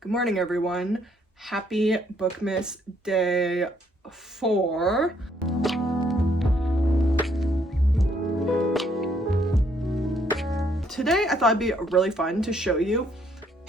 Good morning, everyone. Happy Bookmas Day 4. Today, I thought it'd be really fun to show you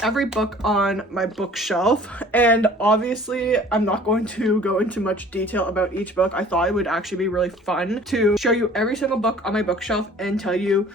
every book on my bookshelf, and obviously I'm not going to go into much detail about each book. I thought it would actually be really fun to show you every single book on my bookshelf and tell you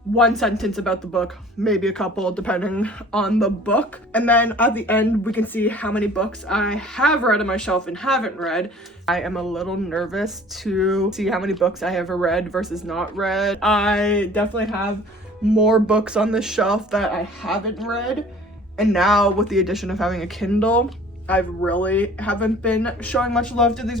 one sentence about the book, maybe a couple depending on the book, and then at the end we can see how many books I have read on my shelf and haven't read. I am a little nervous to see how many books I have read versus not read. I definitely have more books on this shelf that I haven't read, and now with the addition of having a Kindle, I really haven't been showing much love to these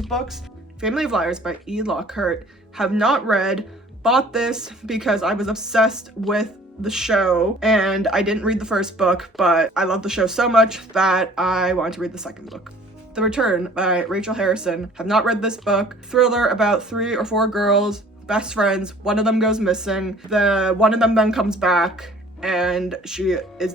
books. Family of Liars by E. Lockhart, have not read. Bought this because I was obsessed with the show and I didn't read the first book, but I love the show so much that I wanted to read the second book. The Return by Rachel Harrison, have not read this book. Thriller about 3 or 4 girls, best friends, one of them goes missing. One of them then comes back and she is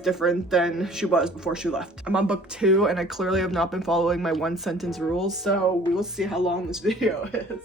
different than she was before she left. I'm on book 2 and I clearly have not been following my one sentence rules, so we will see how long this video is.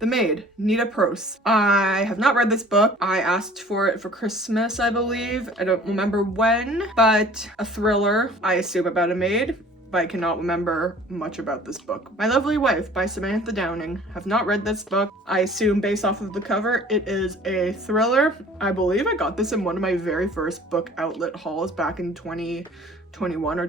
The Maid, Nita Prose. I have not read this book. I asked for it for Christmas, I believe. I don't remember when, but a thriller, I assume, about a maid, but I cannot remember much about this book. My Lovely Wife by Samantha Downing. Have not read this book. I assume based off of the cover, it is a thriller. I believe I got this in one of my very first book outlet hauls back in 2021 or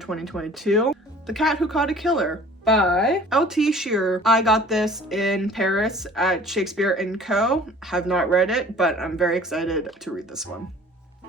2022. The Cat Who Caught a Killer by L.T. Shearer. I got this in Paris at Shakespeare & Co. Have not read it, but I'm very excited to read this one.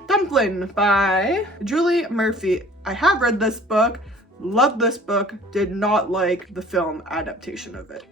Dumplin' by Julie Murphy. I have read this book, loved this book, did not like the film adaptation of it.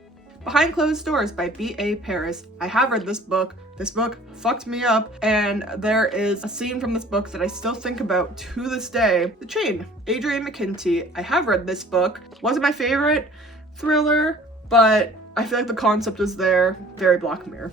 Behind Closed Doors by B.A. Paris. I have read this book. This book fucked me up, and there is a scene from this book that I still think about to this day. The Chain, Adrian McKinty. I have read this book. Wasn't my favorite thriller, but I feel like the concept was there. Very Black Mirror.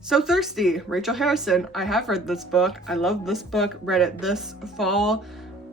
So Thirsty, Rachel Harrison. I have read this book. I love this book. Read it this fall,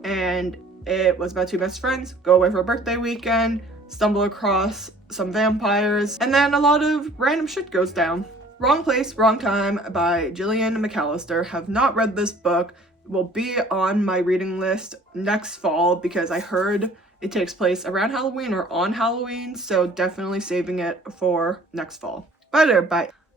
and it was about 2 best friends go away for a birthday weekend, stumble across some vampires, and then a lot of random shit goes down. Wrong Place, Wrong Time by Gillian McAllister. Have not read this book. Will be on my reading list next fall because I heard it takes place around Halloween or on Halloween, so definitely saving it for next fall. Butter by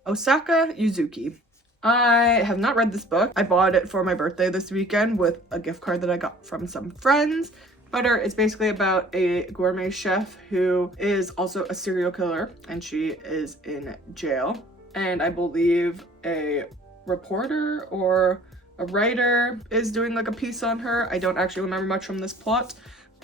Osaka Yuzuki. I have not read this book. I bought it for my birthday this weekend with a gift card that I got from some friends. Butter is basically about a gourmet chef who is also a serial killer, and she is in jail. And I believe a reporter or a writer is doing like a piece on her. I don't actually remember much from this plot,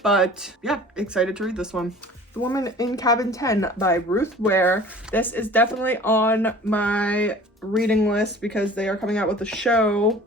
but yeah, excited to read this one. The Woman in Cabin 10 by Ruth Ware. This is definitely on my reading list because they are coming out with a show,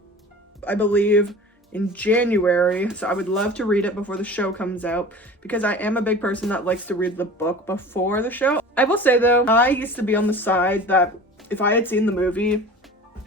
I believe, in January, so I would love to read it before the show comes out because I am a big person that likes to read the book before the show. I will say though, I used to be on the side that if I had seen the movie,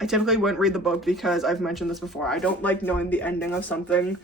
I typically wouldn't read the book because I've mentioned this before. I don't like knowing the ending of something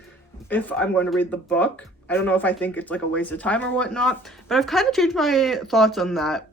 if I'm going to read the book. I don't know if I think it's like a waste of time or whatnot, but I've kind of changed my thoughts on that.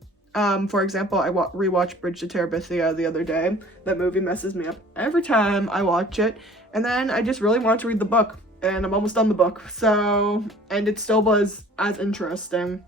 For example, I rewatched Bridge to Terabithia the other day. That movie messes me up every time I watch it. And then I just really wanted to read the book, and I'm almost done the book, so, and it still was as interesting.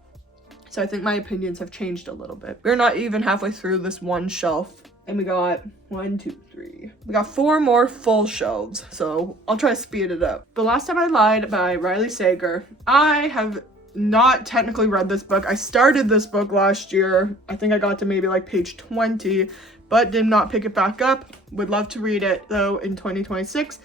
So I think my opinions have changed a little bit. We're not even halfway through this one shelf, and we got 1, 2, 3. We got 4 more full shelves, so I'll try to speed it up. The Last Time I Lied by Riley Sager. I have not technically read this book. I started this book last year. I think I got to maybe like page 20, but did not pick it back up. Would love to read it though in 2026,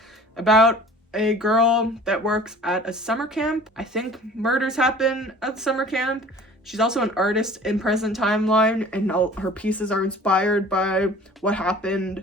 about a girl that works at a summer camp. I think murders happen at summer camp. She's also an artist in present timeline, and all her pieces are inspired by what happened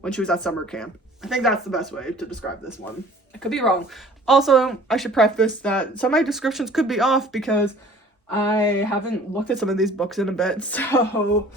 when she was at summer camp. I think that's the best way to describe this one. I could be wrong. Also, I should preface that some of my descriptions could be off because I haven't looked at some of these books in a bit, so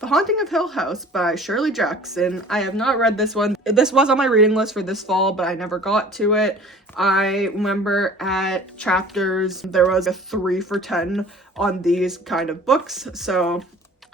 The Haunting of Hill House by Shirley Jackson. I have not read this one. This was on my reading list for this fall, but I never got to it. I remember at Chapters, there was a 3 for $10 on these kind of books, so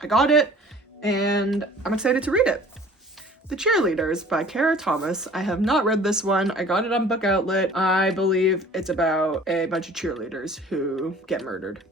I got it, and I'm excited to read it. The Cheerleaders by Kara Thomas. I have not read this one. I got it on Book Outlet. I believe it's about a bunch of cheerleaders who get murdered.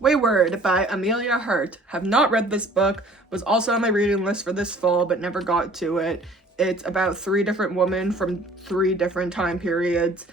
Wayward by Amelia Hart. Have not read this book. Was also on my reading list for this fall, but never got to it. It's about 3 different women from 3 different time periods,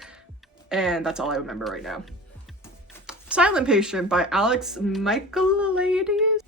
and that's all I remember right now. Silent Patient by Alex Michaelides.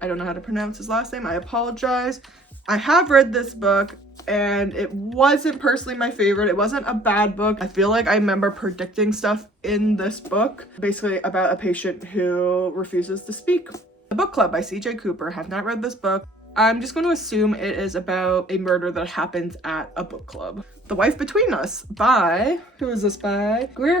I don't know how to pronounce his last name. I apologize. I have read this book, and it wasn't personally my favorite. It wasn't a bad book. I feel like I remember predicting stuff in this book, basically about a patient who refuses to speak. The Book Club by C.J. Cooper. Have not read this book. I'm just going to assume it is about a murder that happens at a book club. The Wife Between Us by, who is this by? Greer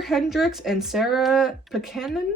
Hendricks and Sarah Buchanan?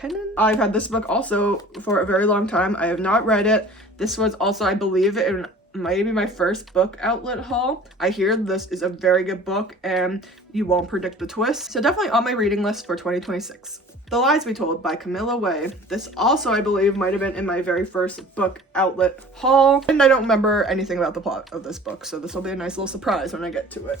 I've had this book also for a very long time. I have not read it. This was also, I believe, in maybe my first Book Outlet haul. I hear this is a very good book and you won't predict the twist. So definitely on my reading list for 2026. The Lies We Told by Camilla Way. This also, I believe, might have been in my very first Book Outlet haul. And I don't remember anything about the plot of this book, so this will be a nice little surprise when I get to it.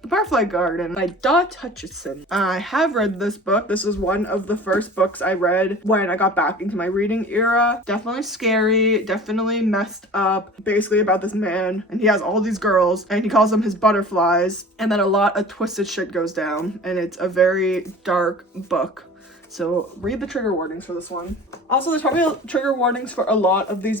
The Barfly Garden by Dot Hutchison. I have read this book. This is one of the first books I read when I got back into my reading era. Definitely scary, definitely messed up. Basically about this man, and he has all these girls, and he calls them his butterflies, and then a lot of twisted shit goes down, and it's a very dark book. So read the trigger warnings for this one. Also, there's probably trigger warnings for a lot of these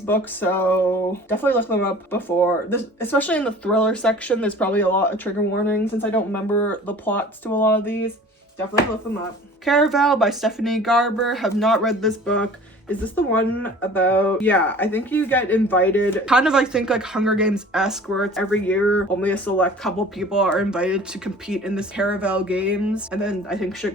books, so definitely look them up before. This, especially in the thriller section, there's probably a lot of trigger warnings. Since I don't remember the plots to a lot of these, definitely look them up. Caraval by Stephanie Garber. Have not read this book. Is this the one about, yeah, I think you get invited, kind of I think like Hunger Games-esque, where it's every year only a select couple people are invited to compete in this Caraval Games, and then I think shit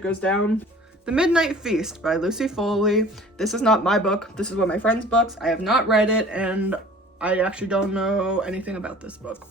goes down. The Midnight Feast by Lucy Foley. This is not my book. This is one of my friend's books. I have not read it, and I actually don't know anything about this book.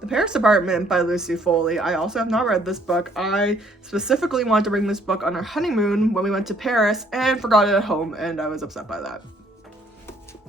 The Paris Apartment by Lucy Foley. I also have not read this book. I specifically wanted to bring this book on our honeymoon when we went to Paris and forgot it at home, and I was upset by that.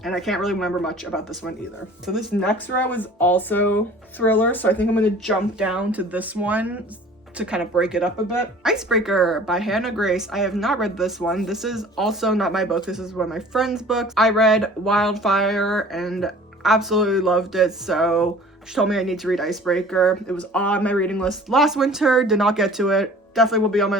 And I can't really remember much about this one either. So this next row is also thriller, so I think I'm going to jump down to this one to kind of break it up a bit. Icebreaker by Hannah Grace. I have not read this one. This is also not my book. This is one of my friend's books. I read Wildfire and absolutely loved it, so she told me I need to read Icebreaker. It was on my reading list last winter, did not get to it. Definitely will be on my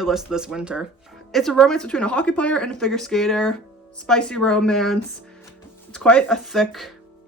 list this winter. It's a romance between a hockey player and a figure skater. Spicy romance. It's quite a thick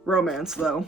romance though.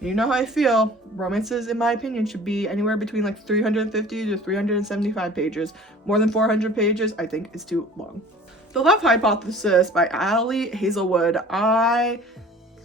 You know how I feel. Romances, in my opinion, should be anywhere between like 350 to 375 pages. More than 400 pages, I think is too long. The Love Hypothesis by Ali Hazelwood. I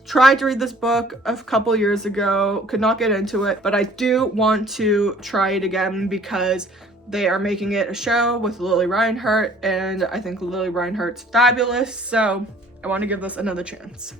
tried to read this book a couple years ago, could not get into it, but I do want to try it again because they are making it a show with Lily Reinhart, and I think Lily Reinhart's fabulous, so I want to give this another chance.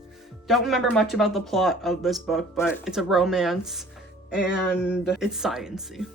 Don't remember much about the plot of this book, but it's a romance and it's science-y.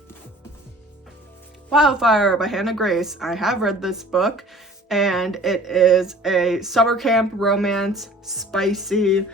Wildfire by Hannah Grace. I have read this book and it is a summer camp romance, spicy.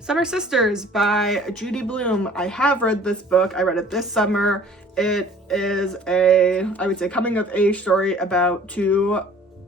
Summer Sisters by Judy Blume. I have read this book. I read it this summer. It is a, I would say, coming of age story about 2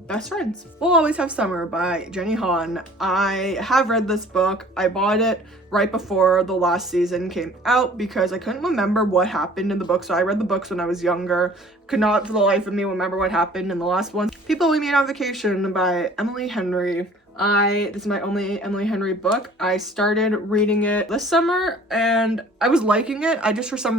best friends. We'll Always Have Summer by Jenny Han. I have read this book. I bought it right before the last season came out because I couldn't remember what happened in the book. So I read the books when I was younger. Could not for the life of me remember what happened in the last one. People We Meet on Vacation by Emily Henry. This is my only Emily Henry book. I started reading it this summer and I was liking it. I just for some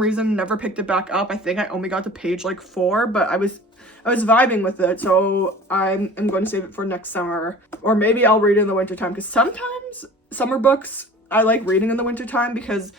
reason never picked it back up. I think I only got to page like 4, but I was vibing with it, so I'm going to save it for next summer. Or maybe I'll read it in the wintertime, because sometimes summer books I like reading in the wintertime because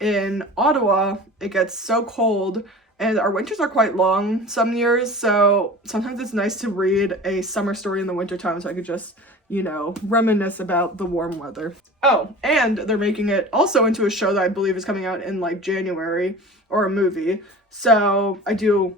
in Ottawa it gets so cold and our winters are quite long some years, so sometimes it's nice to read a summer story in the wintertime so I could just, you know, reminisce about the warm weather. Oh, and they're making it also into a show that I believe is coming out in like January, or a movie. So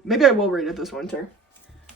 maybe I will read it this winter.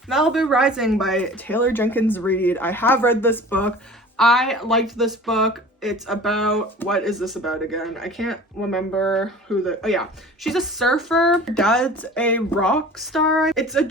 Malibu Rising by Taylor Jenkins Reid. I have read this book. I liked this book. It's about, what is this about again? I can't remember oh yeah. She's a surfer. Her dad's a rock star. It's a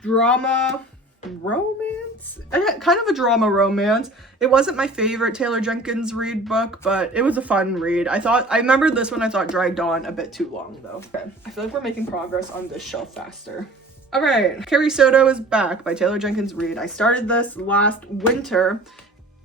drama romance? Kind of a drama romance. It wasn't my favorite Taylor Jenkins Reid book, but it was a fun read. I remember this one I thought dragged on a bit too long though. Okay, I feel like we're making progress on this shelf faster. All right, Carrie Soto is Back by Taylor Jenkins Reid. I started this last winter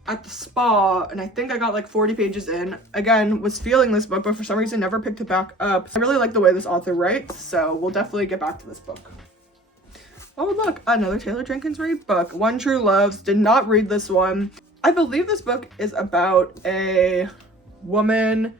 at the spa, and I think I got like 40 pages in. Again, was feeling this book, but for some reason never picked it back up. I really like the way this author writes, so we'll definitely get back to this book. Oh look, another Taylor Jenkins Reid book, One True Loves. Did not read this one. I believe this book is about a woman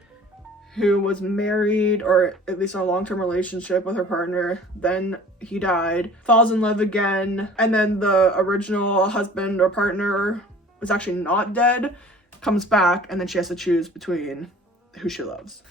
who was married, or at least in a long-term relationship with her partner. Then he died, falls in love again, and then the original husband or partner was actually not dead, comes back, and then she has to choose between who she loves.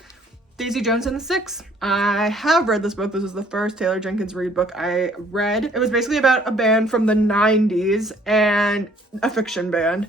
Daisy Jones and the Six. I have read this book. This was the first Taylor Jenkins Reid book I read. It was basically about a band from the 90s, and a fiction band,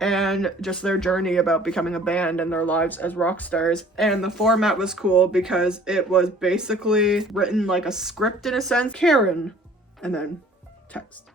and just their journey about becoming a band and their lives as rock stars. And the format was cool because it was basically written like a script in a sense. Karen, and then text.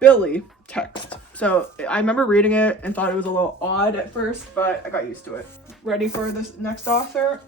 Billy, text. So I remember reading it and thought it was a little odd at first, but I got used to it. Ready for this next author?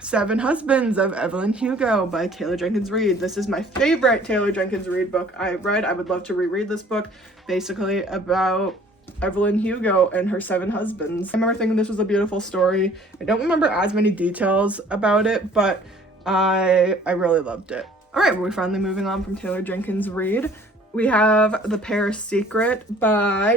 Seven Husbands of Evelyn Hugo by Taylor Jenkins Reid. This is my favorite Taylor Jenkins Reid book I read. I would love to reread this book, basically about Evelyn Hugo and her 7 husbands. I remember thinking this was a beautiful story. I don't remember as many details about it, but I really loved it. All right, we're finally moving on from Taylor Jenkins Reid. We have The Paris Secret by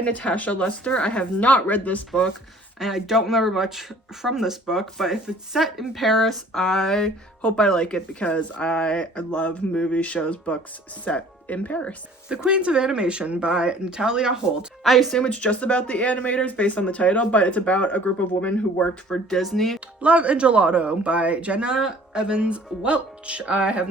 Natasha Lester. I have not read this book, and I don't remember much from this book, but if it's set in Paris, I hope I like it because I love movies, shows, books set in Paris. The Queens of Animation by Natalia Holt. I assume it's just about the animators based on the title, but it's about a group of women who worked for Disney. Love and Gelato by Jenna Evans Welch. I have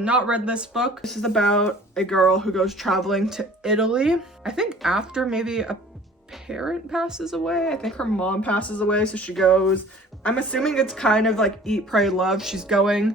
not read this book. This is about a girl who goes traveling to Italy. I think after maybe a parent passes away. I think her mom passes away, so she goes. I'm assuming it's kind of like Eat, Pray, Love. She's going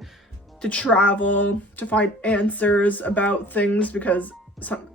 to travel to find answers about things because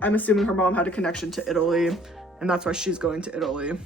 I'm assuming her mom had a connection to Italy, and that's why she's going to Italy.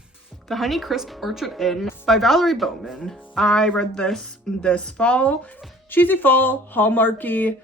The Honeycrisp Orchard Inn by Valerie Bowman. I read this fall. Cheesy fall, Hallmarky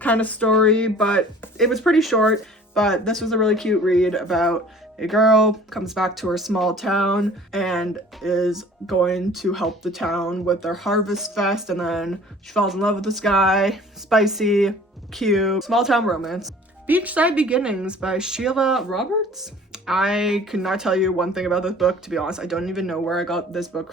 kind of story, but it was pretty short, but this was a really cute read about a girl comes back to her small town and is going to help the town with their harvest fest, and then she falls in love with this guy. Spicy, cute, small town romance. Beachside Beginnings by Sheila Roberts. I could not tell you one thing about this book, to be honest. I don't even know where I got this book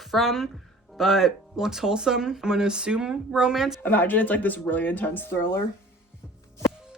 from, but looks wholesome. I'm gonna assume romance. Imagine it's like this really intense thriller.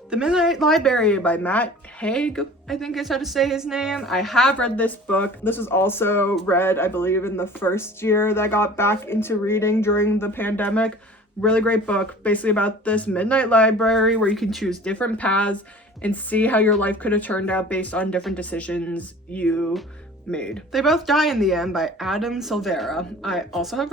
The Midnight Library by Matt Haig, I think is how to say his name. I have read this book. This was also read, I believe, in the first year that I got back into reading during the pandemic. Really great book, basically about this midnight library where you can choose different paths and see how your life could have turned out based on different decisions you made. They Both Die in the End by Adam Silvera. I also have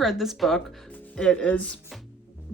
read this book. It is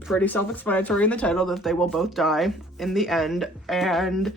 pretty self-explanatory in the title that they will both die in the end, and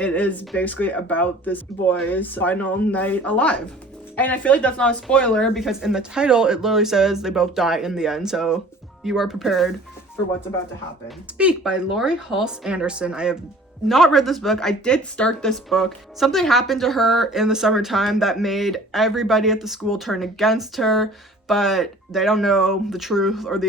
it is basically about this boy's final night alive. And I feel like that's not a spoiler because in the title it literally says they both die in the end, so you are prepared for what's about to happen. Speak by Lori Hulse Anderson. I have not read this book. I did start this book. Something happened to her in the summertime that made everybody at the school turn against her, but they don't know the truth or the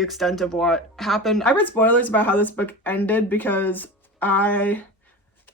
extent of what happened. I read spoilers about how this book ended because I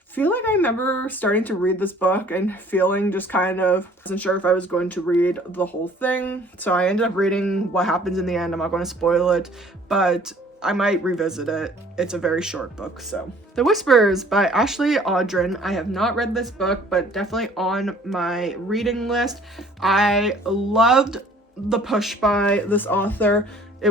feel like I remember starting to read this book and feeling just kind of wasn't sure if I was going to read the whole thing. So I ended up reading what happens in the end. I'm not going to spoil it, but I might revisit it. It's a very short book, so. The Whispers by Ashley Audrin. I have not read this book, but definitely on my reading list. I loved The Push by this author. It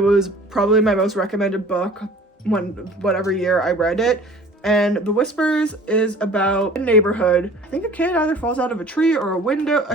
was probably my most recommended book whatever year I read it. And The Whispers is about a neighborhood. I think a kid either falls out of a tree or a window.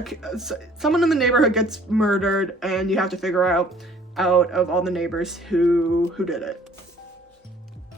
Someone in the neighborhood gets murdered, and you have to figure out of all the neighbors who did it.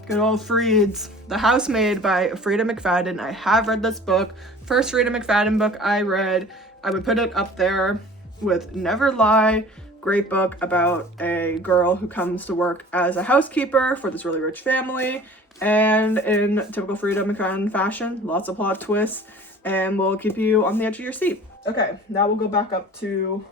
Good old Freeds. The Housemaid by Frida McFadden. I have read this book. First Frida McFadden book I read. I would put it up there with Never Lie. Great book about a girl who comes to work as a housekeeper for this really rich family. And in typical Frida McFadden fashion, lots of plot twists, and will keep you on the edge of your seat. Okay, now we'll go back up to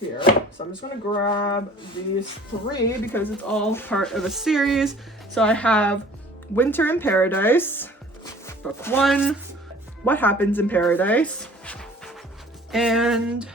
here. So I'm just gonna grab these 3 because it's all part of a series. So I have Winter in Paradise, book 1, What Happens in Paradise, and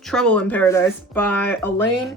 Trouble in Paradise by Elaine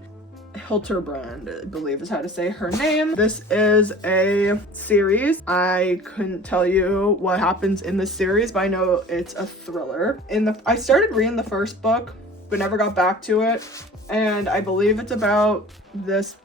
Hilterbrand, I believe is how to say her name. This is a series. I couldn't tell you what happens in this series, but I know it's a thriller. I started reading the first book, but never got back to it. And I believe it's about this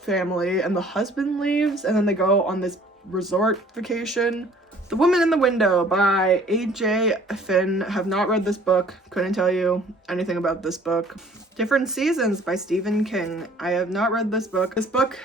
family and the husband leaves and then they go on this resort vacation. The Woman in the Window by A.J. Finn. Have not read this book. Couldn't tell you anything about this book. Different Seasons by Stephen King. I have not read this book. This book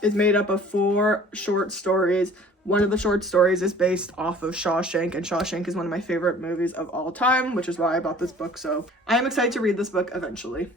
is made up of 4 short stories. One of the short stories is based off of Shawshank, and Shawshank is one of my favorite movies of all time, which is why I bought this book. So I am excited to read this book eventually.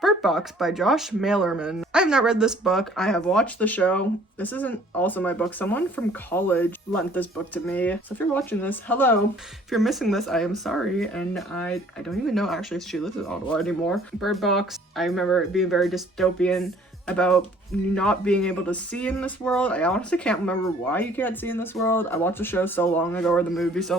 Bird Box by Josh Malerman. I have not read this book. I have watched the show. This isn't also my book. Someone from college lent this book to me. So if you're watching this, hello. If you're missing this, I am sorry. And I don't even know actually if she lives in Ottawa anymore. Bird Box, I remember it being very dystopian about not being able to see in this world. I honestly can't remember why you can't see in this world. I watched the show so long ago, or the movie so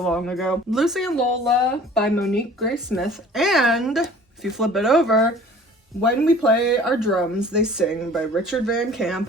long ago. Lucy and Lola by Monique Grace Smith. And if you flip it over, When We Play Our Drums, They Sing by Richard Van Camp.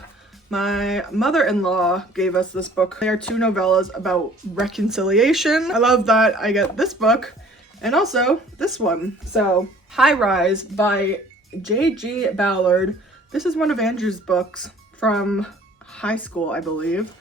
My mother-in-law gave us this book. They are 2 novellas about reconciliation. I love that I get this book and also this one. So, High Rise by J.G. Ballard. This is one of Andrew's books from high school, I believe.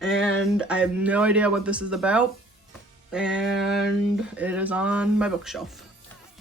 And I have no idea what this is about. And it is on my bookshelf.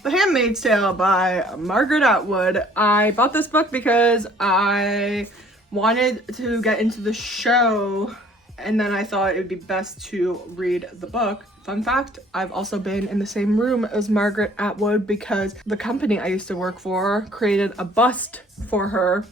The Handmaid's Tale by Margaret Atwood. I bought this book because I wanted to get into the show, and then I thought it would be best to read the book. Fun fact, I've also been in the same room as Margaret Atwood because the company I used to work for created a bust for her,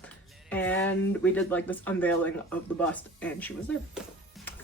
and we did like this unveiling of the bust, and she was there.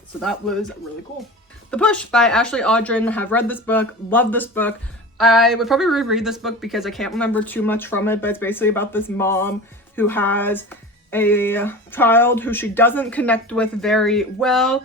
So that was really cool. The Push by Ashley Audrin. Have read this book, love this book. I would probably reread this book because I can't remember too much from it, but it's basically about this mom who has a child who she doesn't connect with very well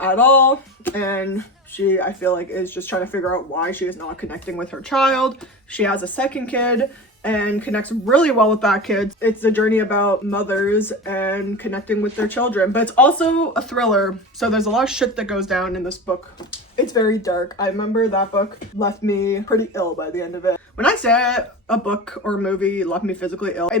at all, and she, I feel like, is just trying to figure out why she is not connecting with her child. She has a second kid and connects really well with that kid. It's a journey about mothers and connecting with their children, but it's also a thriller, so there's a lot of shit that goes down in this book. It's very dark. I remember that book left me pretty ill by the end of it. When I say a book or a movie left me physically ill, it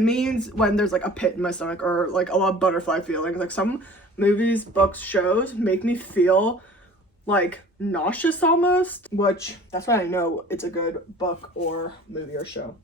means when there's like a pit in my stomach or like a lot of butterfly feelings. Like some movies, books, shows make me feel like nauseous almost, which that's when I know it's a good book or movie or show.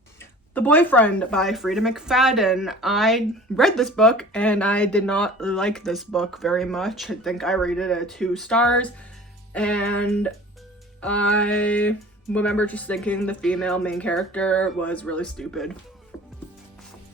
The Boyfriend by Frida McFadden. I read this book and I did not like this book very much. I think I rated it 2 stars. And I remember just thinking the female main character was really stupid.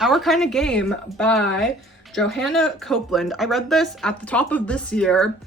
Our Kind of Game by Johanna Copeland. I read this at the top of this year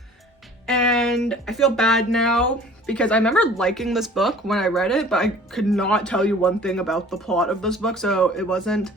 and I feel bad now because I remember liking this book when I read it, but I could not tell you one thing about the plot of this book, so it wasn't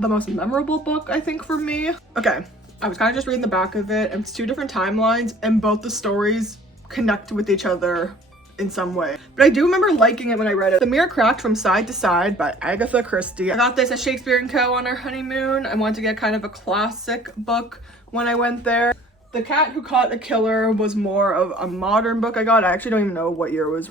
the most memorable book, I think, for me. Okay, I was kind of just reading the back of it, and it's 2 different timelines, and both the stories connect with each other in some way. But I do remember liking it when I read it. The Mirror Cracked from Side to Side by Agatha Christie. I got this at Shakespeare & Co. on our honeymoon. I wanted to get kind of a classic book when I went there. The Cat Who Caught a Killer was more of a modern book I got. I actually don't even know what year it was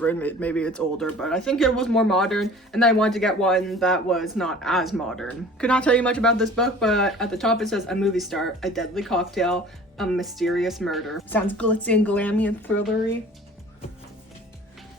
written. Maybe it's older, but I think it was more modern. And then I wanted to get one that was not as modern. Could not tell you much about this book, but at the top it says, a movie star, a deadly cocktail, a mysterious murder. Sounds glitzy and glammy and thrillery.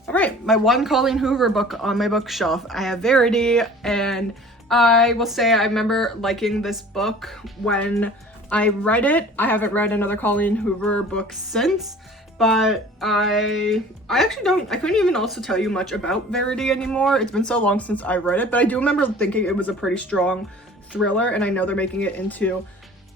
All right, my one Colleen Hoover book on my bookshelf. I have Verity, and I will say I remember liking this book when I read it. I haven't read another Colleen Hoover book since, but I couldn't even also tell you much about Verity anymore. It's been so long since I read it, but I do remember thinking it was a pretty strong thriller, and I know they're making it into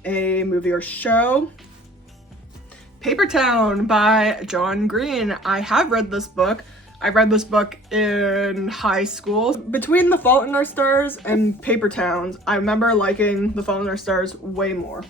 a movie or show. Paper Town by John Green. I have read this book. I read this book in high school. Between The Fault in Our Stars and Paper Towns, I remember liking The Fault in Our Stars way more.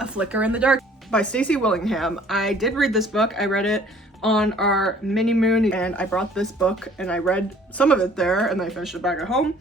A Flicker in the Dark by Stacey Willingham. I did read this book. I read it on our mini moon, and I brought this book and I read some of it there and then I finished it back at home.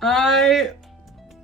I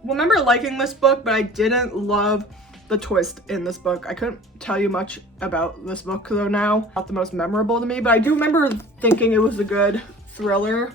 remember liking this book, but I didn't love the twist in this book. I couldn't tell you much about this book though now. Not the most memorable to me, but I do remember thinking it was a good thriller,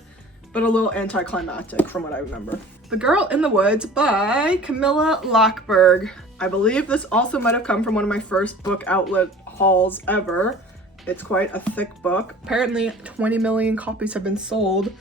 but a little anticlimactic from what I remember. The Girl in the Woods by Camilla Lackberg. I believe this also might have come from one of my first book outlet hauls ever. It's quite a thick book. Apparently 20 million copies have been sold.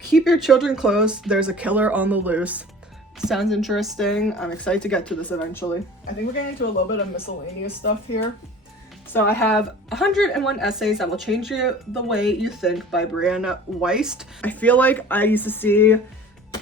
Keep your children close. There's a killer on the loose. Sounds interesting. I'm excited to get to this eventually. I think we're getting into a little bit of miscellaneous stuff here. So I have 101 Essays That Will Change the Way You Think by Brianna Weist. I feel like I used to see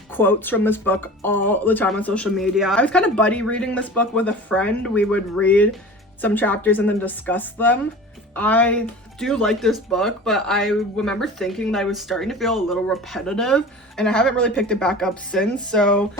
quotes from this book all the time on social media. I was kind of buddy reading this book with a friend. We would read some chapters and then discuss them. I do like this book, but I remember thinking that I was starting to feel a little repetitive, and I haven't really picked it back up since. So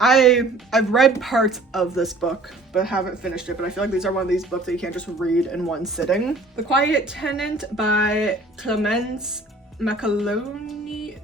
I've read parts of this book but haven't finished it, but I feel like these are one of these books that you can't just read in one sitting. The Quiet Tenant by Clemence McAlone.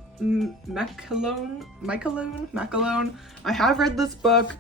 I have read this book.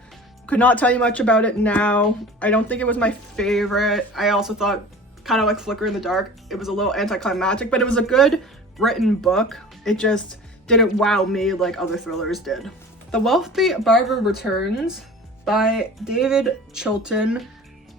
Could not tell you much about it now. I don't think it was my favorite. I also thought, kind of like Flicker in the Dark, it was a little anticlimactic, but it was a good written book. It just didn't wow me like other thrillers did. The Wealthy Barber Returns by David Chilton.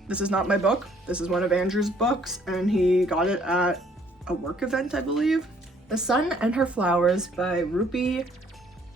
This is not my book. This is one of Andrew's books, and he got it at a work event, I believe. The Sun and Her Flowers by Rupi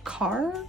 Kaur.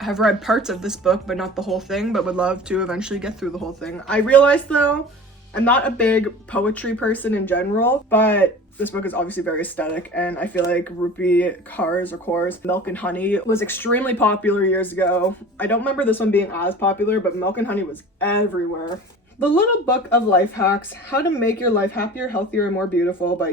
I have read parts of this book, but not the whole thing, but would love to eventually get through the whole thing. I realized though, I'm not a big poetry person in general, but this book is obviously very aesthetic, and I feel like Rupi Kaur's Milk and Honey was extremely popular years ago. I don't remember this one being as popular, but Milk and Honey was everywhere. The Little Book of Life Hacks, How to Make Your Life Happier, Healthier, and More Beautiful by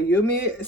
Yumi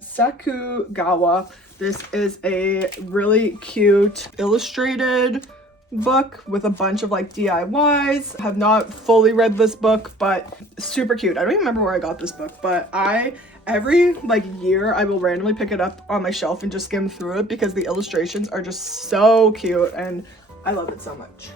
Sakugawa. This is a really cute illustrated book with a bunch of like DIYs. I have not fully read this book, but super cute. I don't even remember where I got this book, but every like year I will randomly pick it up on my shelf and just skim through it because the illustrations are just so cute and I love it so much.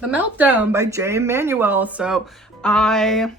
The Meltdown by Jay Manuel. So I'm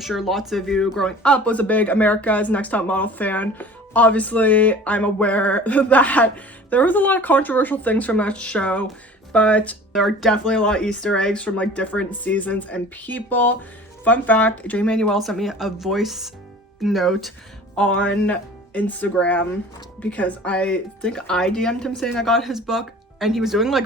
sure lots of you growing up was a big America's Next Top Model fan. Obviously, I'm aware that there was a lot of controversial things from that show, but there are definitely a lot of Easter eggs from like different seasons and people. Fun fact, Jay Manuel sent me a voice note on Instagram because I think I DM'd him saying I got his book, and he was doing like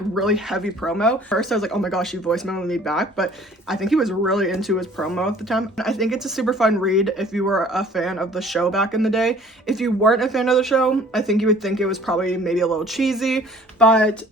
really heavy promo. First I was like, oh my gosh, he voice mailed me back, but I think he was really into his promo at the time. I think it's a super fun read if you were a fan of the show back in the day. If you weren't a fan of the show, I think you would think it was probably maybe a little cheesy, but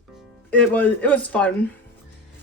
it was fun.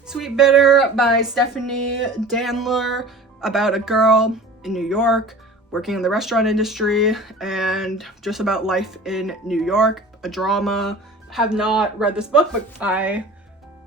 Sweet Bitter by Stephanie Danler, about a girl in New York working in the restaurant industry and just about life in New York, a drama. Have not read this book, but I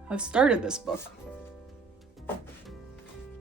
have started this book.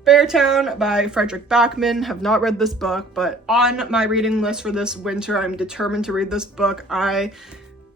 Beartown by Frederick Backman. Have not read this book, but on my reading list for this winter, I'm determined to read this book. I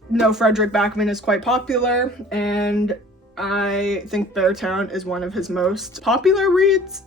know Frederick Backman is quite popular, and I think Beartown is one of his most popular reads.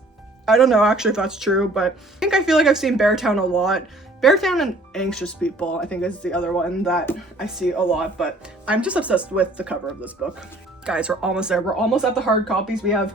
I don't know actually if that's true, but I feel like I've seen Beartown a lot. Beartown and Anxious People, I think, is the other one that I see a lot, but I'm just obsessed with the cover of this book. Guys, we're almost there. We're almost at the hard copies. We have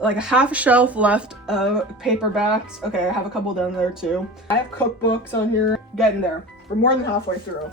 like a half a shelf left of paperbacks. Okay, I have a couple down there too. I have cookbooks on here. Getting there. We're more than halfway through.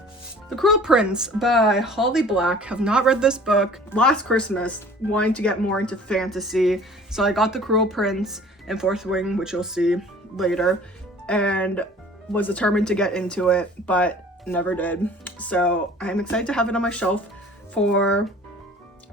The Cruel Prince by Holly Black. Have not read this book. Last Christmas, wanting to get more into fantasy, so I got The Cruel Prince and Fourth Wing, which you'll see later, and was determined to get into it, but never did. So I'm excited to have it on my shelf for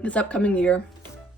this upcoming year.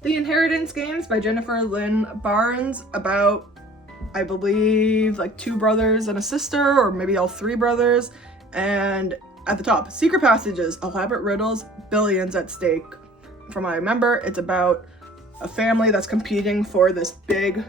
The Inheritance Games by Jennifer Lynn Barnes, about, I believe, like 2 brothers and a sister, or maybe all 3 brothers. And at the top, secret passages, elaborate riddles, billions at stake. From what I remember, it's about a family that's competing for this big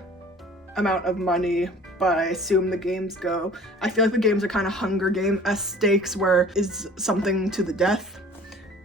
amount of money, but I assume the games go. I feel like the games are kind of Hunger Game-esque stakes, where is something to the death.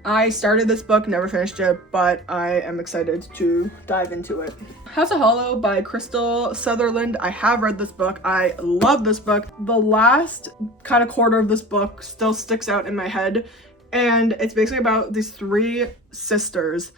I started this book, never finished it, but I am excited to dive into it. House of Hollow by Crystal Sutherland. I have read this book. I love this book. The last kind of quarter of this book still sticks out in my head, and it's basically about these 3 sisters,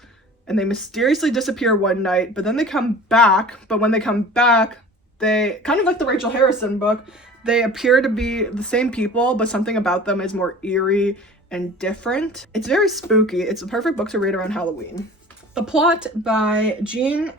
and they mysteriously disappear one night, but then they come back. But when they come back, they, kind of like the Rachel Harrison book, they appear to be the same people, but something about them is more eerie and different. It's very spooky. It's a perfect book to read around Halloween. The Plot by Jean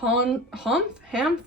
Hanff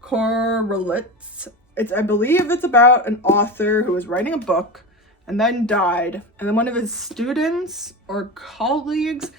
Korelitz. I believe it's about an author who was writing a book and then died, and then one of his students or colleagues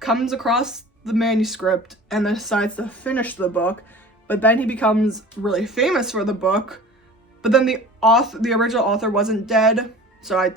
comes across the manuscript and then decides to finish the book, but then he becomes really famous for the book, but then the original author wasn't dead, so I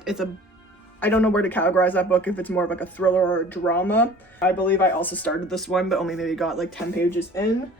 don't know where to categorize that book, if it's more of like a thriller or a drama. I believe I also started this one, but only maybe got like 10 pages in.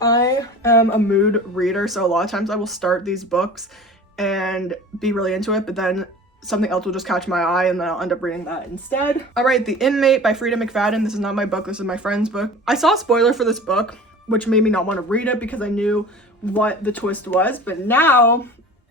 I am a mood reader, so a lot of times I will start these books and be really into it, but then something else will just catch my eye and then I'll end up reading that instead. All right, The Inmate by Frida McFadden. This is not my book, this is my friend's book. I saw a spoiler for this book, which made me not want to read it because I knew what the twist was, but now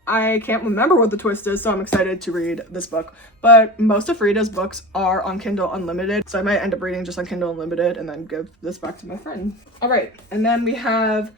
I can't remember what the twist is, so I'm excited to read this book. But most of Frida's books are on Kindle Unlimited, so I might end up reading just on Kindle Unlimited and then give this back to my friend. All right, and then we have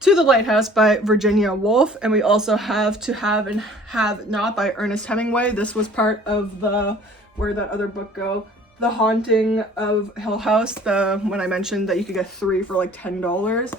To the Lighthouse by Virginia Woolf, and we also have To Have and Have Not by Ernest Hemingway. This was part of the, where'd that other book go? The Haunting of Hill House, when I mentioned that you could get 3 for like $10.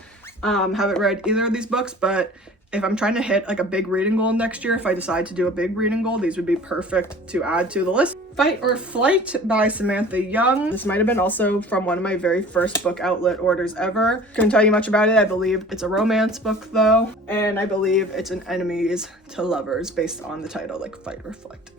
Haven't read either of these books, but if I'm trying to hit like a big reading goal next year, if I decide to do a big reading goal, these would be perfect to add to the list. Fight or Flight by Samantha Young. This might have been also from one of my very first book outlet orders ever. Couldn't tell you much about it. I believe it's a romance book though, and I believe it's an enemies to lovers based on the title, like Fight or Flight.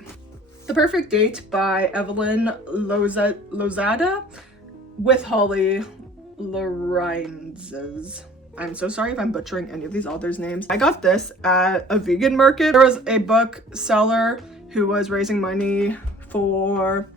The Perfect Date by Evelyn Lozada with Holly Lorentzes. I'm so sorry if I'm butchering any of these authors' names. I got this at a vegan market. There was a bookseller who was raising money for,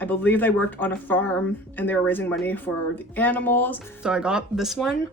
I believe they worked on a farm and they were raising money for the animals. So I got this one.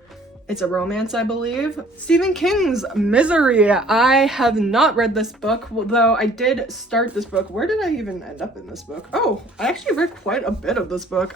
It's a romance, I believe. Stephen King's Misery. I have not read this book, though I did start this book. Where did I even end up in this book? Oh, I actually read quite a bit of this book.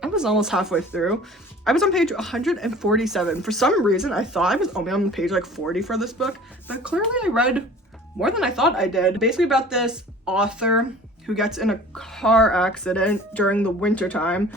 I was almost halfway through. I was on page 147. For some reason, I thought I was only on page like 40 for this book, but clearly I read more than I thought I did. Basically about this author who gets in a car accident during the winter time.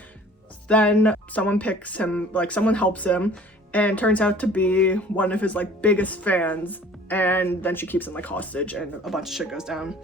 Then someone picks him, like someone helps him, and turns out to be one of his like biggest fans. And then she keeps him like hostage and a bunch of shit goes down.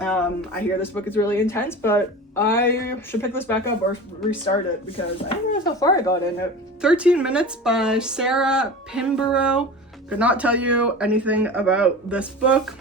I hear this book is really intense, but I should pick this back up or restart it because I didn't realize how far I got in it. 13 Minutes by Sarah Pinborough. Could not tell you anything about this book,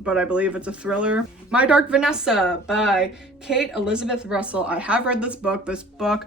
but I believe it's a thriller. My Dark Vanessa by Kate Elizabeth Russell. I have read this book. This book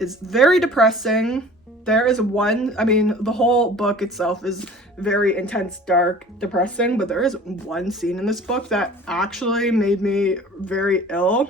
is very depressing There is one, I mean, the whole book itself is very intense, dark, depressing, but there is one scene in this book that actually made me very ill.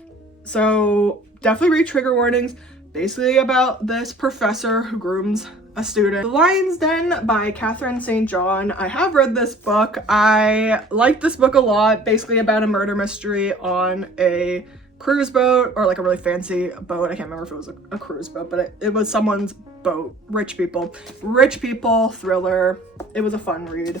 So definitely read trigger warnings. Basically about this professor who grooms a student. The Lion's Den by Catherine St. John. I have read this book. I like this book a lot. Basically about a murder mystery on a cruise boat, or like a really fancy boat. I can't remember if it was a cruise boat, but it was someone's boat. Rich people thriller. It was a fun read.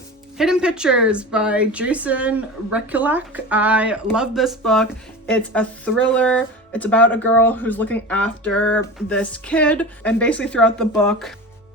Hidden Pictures by Jason Rekulak. I love this book. It's a thriller. It's about a girl who's looking after this kid, and basically throughout the book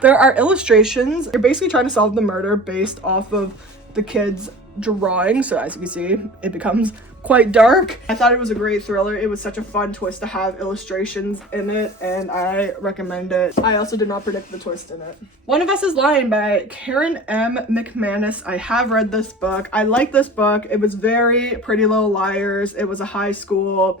there are illustrations. You're basically trying to solve the murder based off of the kid's drawing, so as you can see it becomes quite dark. I thought it was a great thriller. It was such a fun twist to have illustrations in it, and I recommend it. I also did not predict the twist in it. One of Us is Lying by Karen M. McManus. I have read this book. I like this book. It was very Pretty Little Liars. It was a high school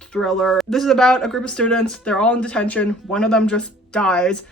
thriller. This is about a group of students. They're all in detention. One of them just dies.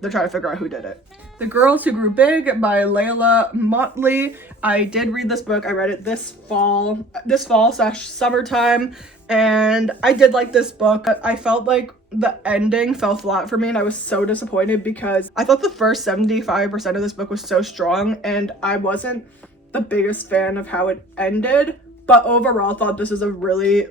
They're trying to figure out who did it. The Girls Who Grew Big by Layla Motley. I did read this book. I read it this fall / summertime, and I did like this book. I felt like the ending fell flat for me, and I was so disappointed because I thought the first 75% of this book was so strong, and I wasn't the biggest fan of how it ended. But overall, I thought this is a really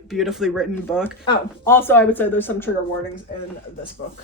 beautifully written book. Oh, also I would say there's some trigger warnings in this book.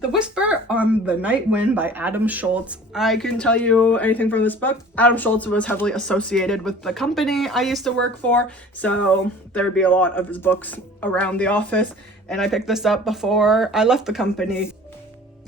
The Whisper on the Night Wind by Adam Schultz. I couldn't tell you anything from this book. Adam Schultz was heavily associated with the company I used to work for, so there would be a lot of his books around the office, and I picked this up before I left the company.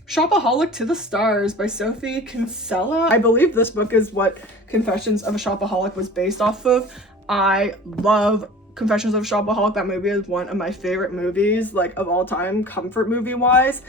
Shopaholic to the Stars by Sophie Kinsella. I believe this book is what Confessions of a Shopaholic was based off of. I love Confessions of a Shopaholic. That movie is one of my favorite movies, like of all time, comfort movie wise.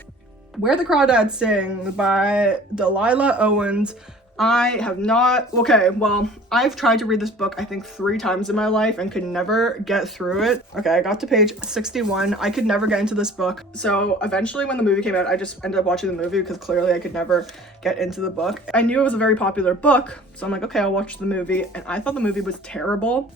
Where the Crawdads Sing by Delilah Owens. I have not, okay, well, I've tried to read this book I think 3 times in my life and could never get through it. Okay, I got to page 61. I could never get into this book. So eventually when the movie came out, I just ended up watching the movie because clearly I could never get into the book. I knew it was a very popular book, so I'm like, okay, I'll watch the movie, and I thought the movie was terrible.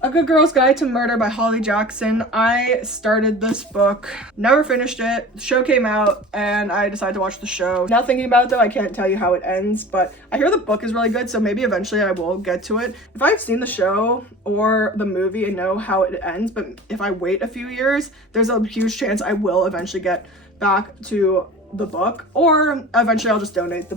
A Good Girl's Guide to Murder by Holly Jackson. I started this book, never finished it. The show came out and I decided to watch the show. Now thinking about it though, I can't tell you how it ends, but I hear the book is really good, so maybe eventually I will get to it. If I've seen the show or the movie and know how it ends, but if I wait a few years, there's a huge chance I will eventually get back to the book, or eventually I'll just donate the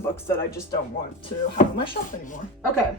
books that I just don't want to have on my shelf anymore. Okay.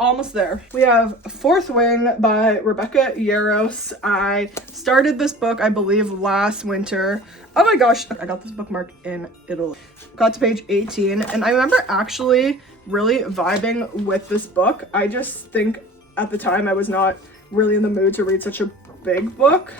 Almost there. We have Fourth Wing by Rebecca Yarros. I started this book, I believe, last winter. Oh my gosh, I got this bookmark in Italy. Got to page 18, and I remember actually really vibing with this book. I just think at the time I was not really in the mood to read such a big book.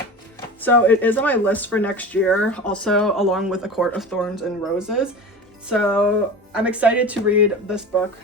So it is on my list for next year, also along with A Court of Thorns and Roses. So I'm excited to read this book.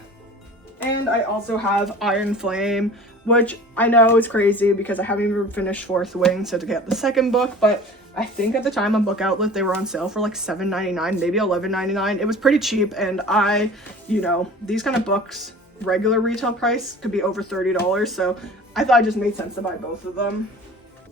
And I also have Iron Flame, which I know is crazy because I haven't even finished Fourth Wing, so to get the second book, but I think at the time on Book Outlet they were on sale for like $7.99, maybe $11.99. It was pretty cheap, and these kind of books, regular retail price could be over $30, so I thought it just made sense to buy both of them.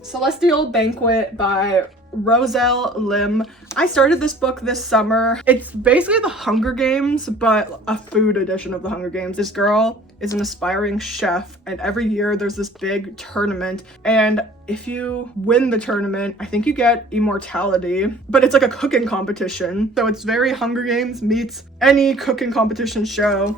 Celestial Banquet by Roselle Lim. I started this book this summer. It's basically the Hunger Games, but a food edition of the Hunger Games. This girl is an aspiring chef, and every year there's this big tournament, and if you win the tournament, I think you get immortality, but it's like a cooking competition. So it's very Hunger Games meets any cooking competition show.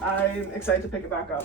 I'm excited to pick it back up.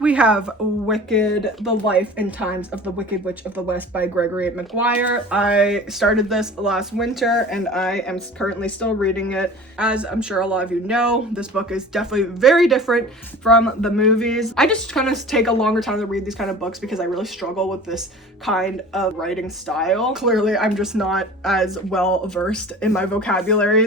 We have Wicked, The Life and Times of the Wicked Witch of the West by Gregory Maguire. I started this last winter and I am currently still reading it. As I'm sure a lot of you know, this book is definitely very different from the movies. I just kind of take a longer time to read these kind of books because I really struggle with this kind of writing style. Clearly, I'm just not as well versed in my vocabulary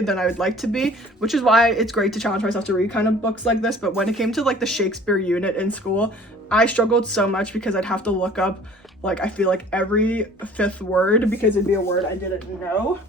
than I would like to be, which is why it's great to challenge myself to read kind of books like this. But when it came to like the Shakespeare unit in school, I struggled so much because I'd have to look up, like, I feel like every 5th word because it'd be a word I didn't know.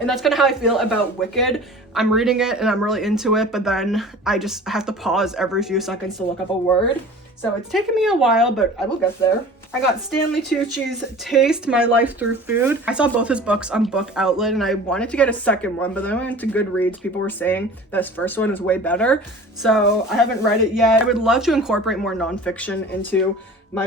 And that's kind of how I feel about Wicked. I'm reading it and I'm really into it, but then I just have to pause every few seconds to look up a word. So it's taken me a while, but I will get there. I got Stanley Tucci's Taste My Life Through Food. I saw both his books on Book Outlet and I wanted to get a second one, but then I went to Goodreads. People were saying this first one is way better. So I haven't read it yet. I would love to incorporate more nonfiction into my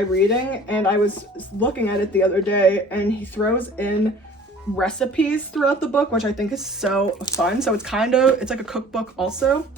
reading, and I was looking at it the other day and he throws in recipes throughout the book, which I think is so fun. So it's like a cookbook also.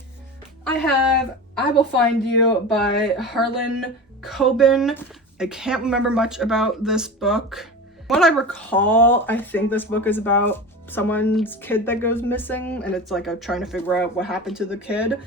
I have I Will Find You by Harlan Coben. I can't remember much about this book. What I recall, I think this book is about someone's kid that goes missing, and it's like trying to figure out what happened to the kid.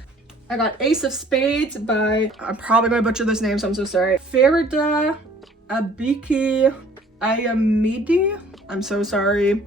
I got Ace of Spades by, I'm probably gonna butcher this name, so I'm so sorry, Farida Abiki Ayamidi. I'm so sorry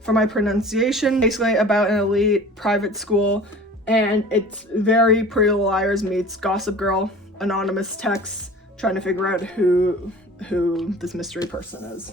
for my pronunciation. Basically about an elite private school, and it's very Pretty Little Liars meets Gossip Girl, anonymous texts, trying to figure out who this mystery person is.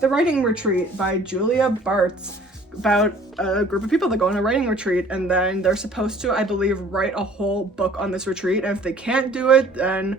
The Writing Retreat by Julia Bartz, about a group of people that go on a writing retreat, and then they're supposed to, I believe, write a whole book on this retreat, and if they can't do it, then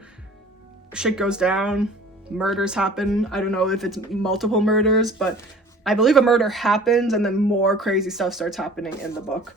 shit goes down, murders happen. I don't know if it's multiple murders, but I believe a murder happens and then more crazy stuff starts happening in the book.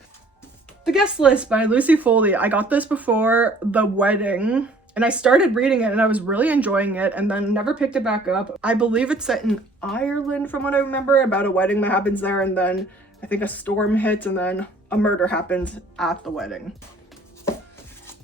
The Guest List by Lucy Foley. I got this before the wedding, and I started reading it and I was really enjoying it and then never picked it back up. I believe it's set in Ireland from what I remember, about a wedding that happens there, and then I think a storm hits and then a murder happens at the wedding.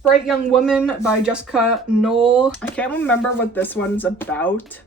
Bright Young Woman by Jessica Knoll. I can't remember what this one's about,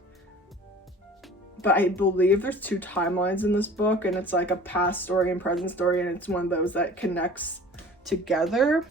but I believe there's two timelines in this book, and it's like a past story and present story, and it's one of those that connects together.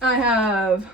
I have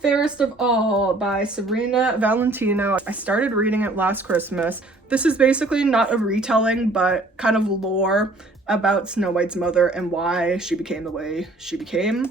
Fairest of All by Sabrina Valentino. I started reading it last Christmas. This is basically not a retelling, but kind of lore about Snow White's mother and why she became the way she became.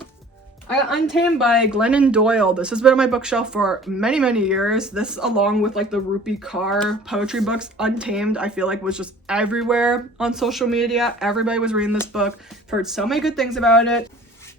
I got Untamed by Glennon Doyle. This has been on my bookshelf for many, many years. This, along with like the Rupi Kaur poetry books, Untamed, I feel like was just everywhere on social media. Everybody was reading this book. I've heard so many good things about it.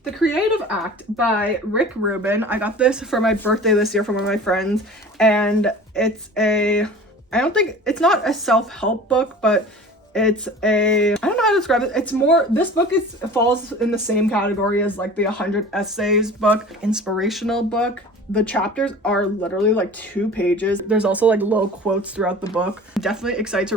The Creative Act by Rick Rubin. I got this for my birthday this year from one of my friends, and it's it's not a self-help book, but it's I don't know how to describe it. It's more, this book falls in the same category as like the 100 Essays book, inspirational book. The chapters are literally like 2 pages. There's also like little quotes throughout the book. I'm definitely excited to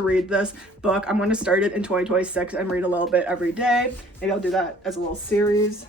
read this book. I'm going to start it in 2026 and read a little bit every day. Maybe I'll do that as a little series.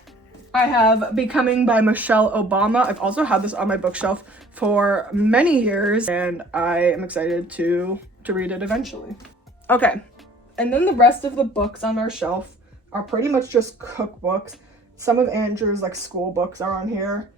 I have Becoming by Michelle Obama. I've also had this on my bookshelf for many years, and I am excited to read it eventually. Okay, and then the rest of the books on our shelf are pretty much just cookbooks. Some of Andrew's like school books are on here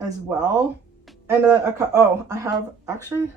as well. And I have actually...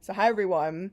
So hi everyone.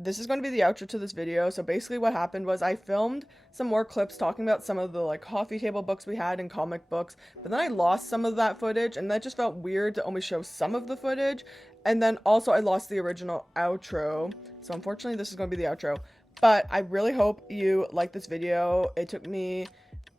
This is going to be the outro to this video. So basically what happened was I filmed some more clips talking about some of the like coffee table books we had and comic books, but then I lost some of that footage, and that just felt weird to only show some of the footage. And then also I lost the original outro. So unfortunately this is going to be the outro, but I really hope you like this video. It took me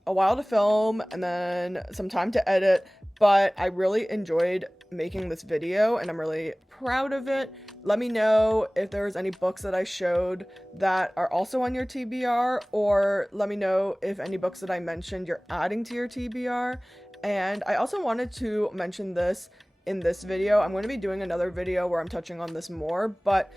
a while to film and then some time to edit, but I really enjoyed making this video and I'm really proud of it. Let me know if there's any books that I showed that are also on your TBR, or let me know if any books that I mentioned you're adding to your TBR. And I also wanted to mention this in this video. I'm going to be doing another video where I'm touching on this more, but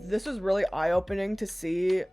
this was really eye-opening to see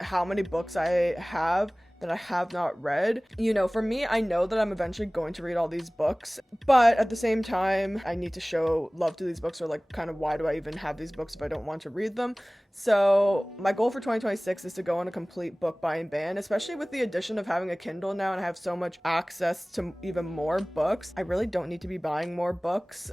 how many books I have that I have not read. You know, for me, I know that I'm eventually going to read all these books, but at the same time, I need to show love to these books, or like kind of why do I even have these books if I don't want to read them? So my goal for 2026 is to go on a complete book buying ban, especially with the addition of having a Kindle now and I have so much access to even more books. I really don't need to be buying more books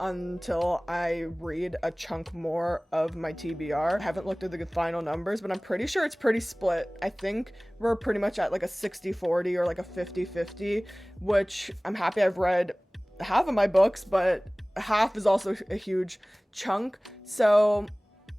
until I read a chunk more of my TBR. I haven't looked at the final numbers, but I'm pretty sure it's pretty split. I think we're pretty much at like a 60-40 or like a 50-50, which I'm happy. I've read half of my books, but half is also a huge chunk. So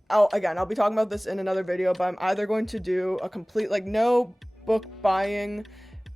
I'll be talking about this in another video, but I'm either going to do a complete, like, no book buying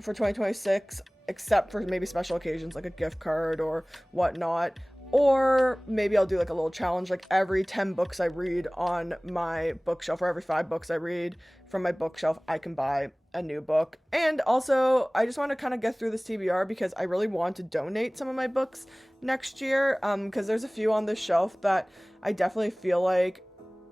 for 2026 except for maybe special occasions like a gift card or whatnot, or maybe I'll do like a little challenge, like every 10 books I read on my bookshelf, or every 5 books I read from my bookshelf, I can buy a new book. And also, I just want to kind of get through this TBR because I really want to donate some of my books next year, because there's a few on this shelf that I definitely feel like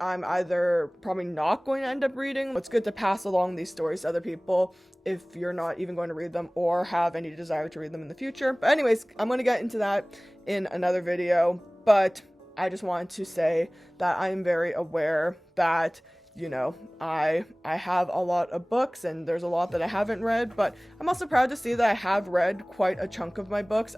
I'm either probably not going to end up reading. It's good to pass along these stories to other people if you're not even going to read them or have any desire to read them in the future. But anyways, I'm going to get into that in another video, but I just wanted to say that I am very aware that, you know, I have a lot of books and there's a lot that I haven't read, but I'm also proud to see that I have read quite a chunk of my books.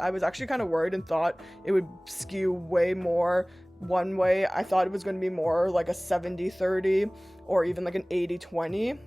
I was actually kind of worried and thought it would skew way more one way. I thought it was going to be more like a 70-30 or even like an 80-20.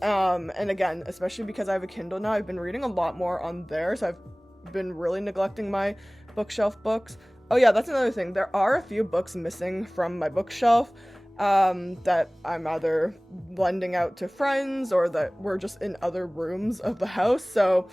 And again, especially because I have a Kindle now, I've been reading a lot more on there, so I've been really neglecting my bookshelf books. Oh yeah, that's another thing. There are a few books missing from my bookshelf that I'm either lending out to friends or that were just in other rooms of the house. So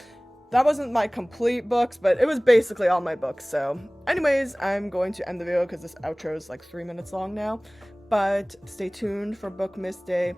that wasn't my complete books, but it was basically all my books. So anyways, I'm going to end the video because this outro is like 3 minutes long now. But stay tuned for Bookmas Day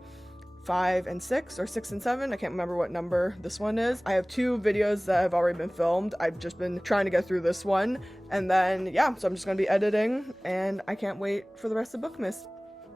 5 and 6, or 6 and 7. I can't remember what number this one is. I have 2 videos that have already been filmed. I've just been trying to get through this one. And then, yeah, so I'm just going to be editing. And I can't wait for the rest of Bookmas.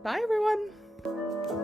Bye, everyone!